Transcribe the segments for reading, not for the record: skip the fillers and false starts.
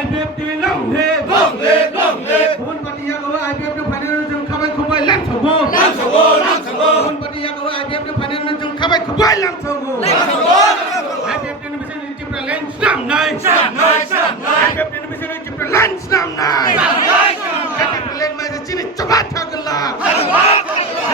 IPFT long live, long live, long live. Hun Patia go IPFT financial jung khabai khubai lam thobo, Lam Sogo, Lam Sogo. Hun Patia go IPFT financial jung khabai khubai lam thobo, Lam Sogo, Lam Sogo. IPFT ni mission ni chipra len snam nai, Snam nai, snam nai. IPFT ni mission ni chipra len snam nai, Snam nai, snam nai. IPFT len mai chini chaba thagla, Thaglo,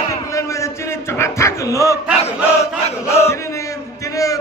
IPFT len mai chini chaba thaglo, Thaglo, Thaglo. chini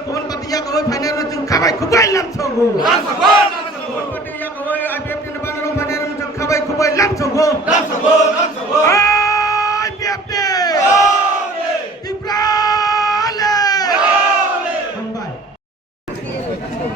Hun Patia go financial jung khabai khubai lam thobo, Lam Sogo, Lam Sogo. Hun Patia go IPFT ni banaro financial jung khabai khubai lam thobo. Lam Sogo, Lam Sogo. IPFT!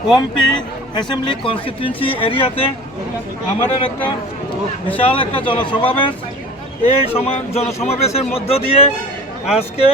OMP assembly constituency এরিয়াতে আমাদের একটা বিশাল একটা জনসমাবেশ। এই জনসমাবেশের মধ্য দিয়ে আজকে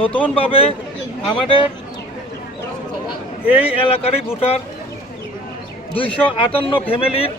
নতুনভাবে আমাদের এই এলাকারই ভোটার 258 ফ্যামিলির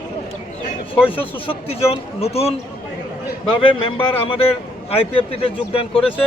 666 জন নতুনভাবে মেম্বার আমাদের আইপিএফটিতে যোগদান করেছে।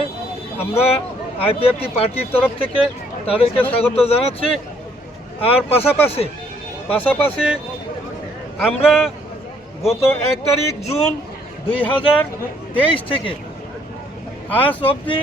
আমরা আইপিএফটি পার্টির তরফ থেকে তাদেরকে স্বাগত জানাচ্ছি। আর পাশাপাশি আমরা গত 1 তারিখ জুন 2023 থেকে আজ অবধি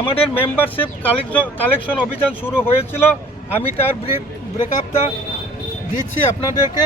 আমাদের মেম্বারশিপ কালেকশন অভিযান শুরু হয়েছিল। আমি তার ব্রেকআপটা দিচ্ছি আপনাদেরকে।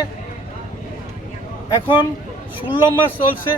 এখন 16 মাস চলছে,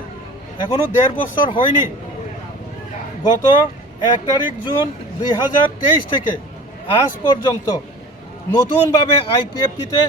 এখনও 1.5 বছর হয়নি। গত 1 তারিখ জুন 2023 থেকে আজ পর্যন্ত নতুনভাবে আইপিএফটিতে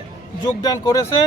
যোগদান করেছে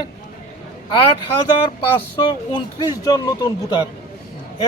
8,529 জন নতুন ভোটার।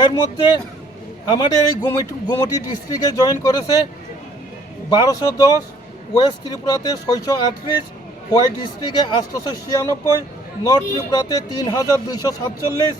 এর মধ্যে আমাদের এই গোমতী ডিস্ট্রিক্টে জয়েন করেছে 1210, ওয়েস্ট ত্রিপুরাতে 638, হোয়াইট ডিস্ট্রিক্টে 896, নর্থ ত্রিপুরাতে 3,247,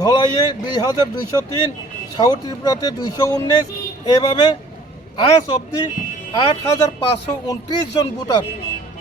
ধলাইয়ে 2,203, সাউথ ত্রিপুরাতে 219। এভাবে আজ অবধি 8,529 জন ভোটার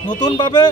নতুনভাবে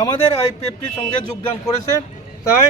আমাদের আইপিএফটির সঙ্গে যোগদান করেছেন। তাই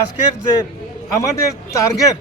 আজকের যে আমাদের টার্গেট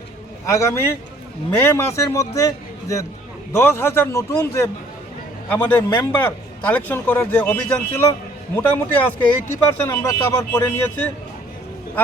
আগামী মে মাসের মধ্যে যে 10,000 নতুন যে আমাদের মেম্বার কালেকশন করার যে অভিযান ছিল, মোটামুটি আজকে 80% আমরা কভার করে নিয়েছি।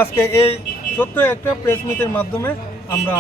আজকে এই ছোট্ট একটা প্রেস মিটের মাধ্যমে আমরা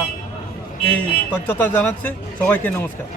এই তথ্যতা জানাচ্ছি। সবাইকে নমস্কার।